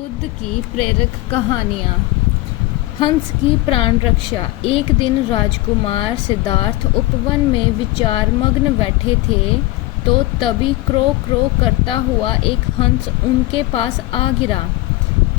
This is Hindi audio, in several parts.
बुद्ध की प्रेरक कहानियाँ। हंस की प्राण रक्षा। एक दिन राजकुमार सिद्धार्थ उपवन में विचार मग्न बैठे थे तो तभी क्रो क्रो करता हुआ एक हंस उनके पास आ गिरा।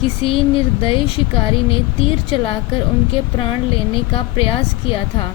किसी निर्दयी शिकारी ने तीर चलाकर उनके प्राण लेने का प्रयास किया था।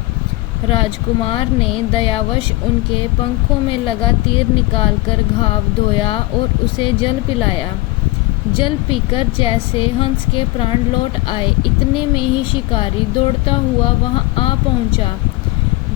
राजकुमार ने दयावश उनके पंखों में लगा तीर निकालकर घाव धोया और उसे जल पिलाया। जल पीकर जैसे हंस के प्राण लौट आए, इतने में ही शिकारी दौड़ता हुआ वहां आ पहुंचा।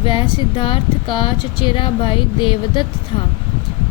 वह सिद्धार्थ का चचेरा भाई देवदत्त था।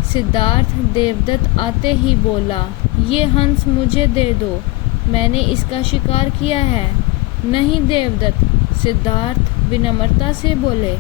सिद्धार्थ देवदत्त आते ही बोला, ये हंस मुझे दे दो, मैंने इसका शिकार किया है। नहीं देवदत्त, सिद्धार्थ विनम्रता से बोले,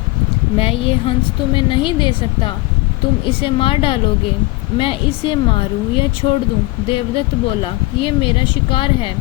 मैं ये हंस तुम्हें नहीं दे सकता, तुम इसे मार डालोगे। मैं इसे मारूं या छोड़ दूं? देवदत्त बोला, ये मेरा शिकार है।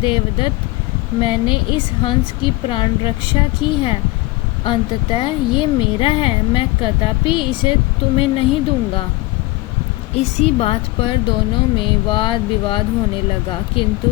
देवदत्त, मैंने इस हंस की प्राण रक्षा की है, अंततः ये मेरा है, मैं कदापि इसे तुम्हें नहीं दूंगा। इसी बात पर दोनों में वाद विवाद होने लगा, किंतु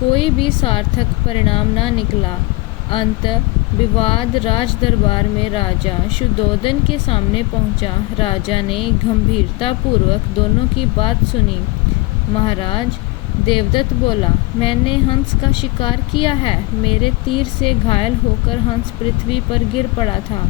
कोई भी सार्थक परिणाम न निकला। अंत विवाद राज दरबार में राजा शुद्धोधन के सामने पहुंचा। राजा ने गंभीरता पूर्वक दोनों की बात सुनी। महाराज, देवदत्त बोला, मैंने हंस का शिकार किया है। मेरे तीर से घायल होकर हंस पृथ्वी पर गिर पड़ा था।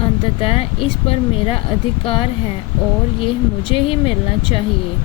अंततः इस पर मेरा अधिकार है और ये मुझे ही मिलना चाहिए।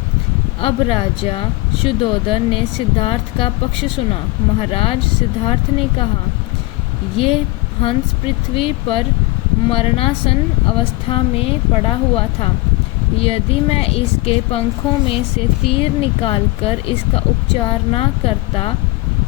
अब राजा शुद्धोधन ने सिद्धार्थ का पक्ष सुना। महाराज, सिद्धार्थ ने कहा, ये हंस पृथ्वी पर मरणासन अवस्था में पड़ा हुआ था। यदि मैं इसके पंखों में से तीर निकालकर इसका उपचार न करता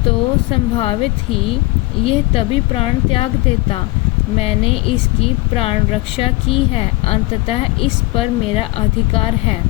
तो संभावित ही यह तभी प्राण त्याग देता। मैंने इसकी प्राण रक्षा की है, अंततः इस पर मेरा अधिकार है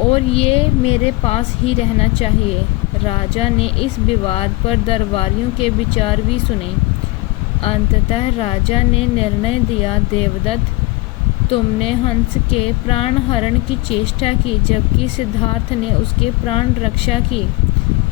और ये मेरे पास ही रहना चाहिए। राजा ने इस विवाद पर दरबारियों के विचार भी सुने। अंततः राजा ने निर्णय दिया, देवदत्त, तुमने हंस के प्राण हरण की चेष्टा की, जबकि सिद्धार्थ ने उसके प्राण रक्षा की।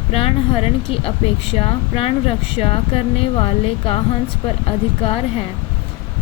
प्राण हरण की अपेक्षा प्राण रक्षा करने वाले का हंस पर अधिकार है।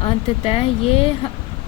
अंततः ये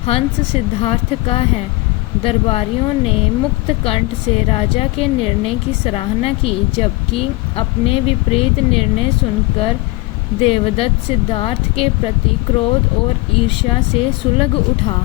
हंस सिद्धार्थ का है। दरबारियों ने मुक्त कंठ से राजा के निर्णय की सराहना की, जबकि अपने विपरीत निर्णय सुनकर देवदत्त सिद्धार्थ के प्रति क्रोध और ईर्ष्या से सुलग उठा।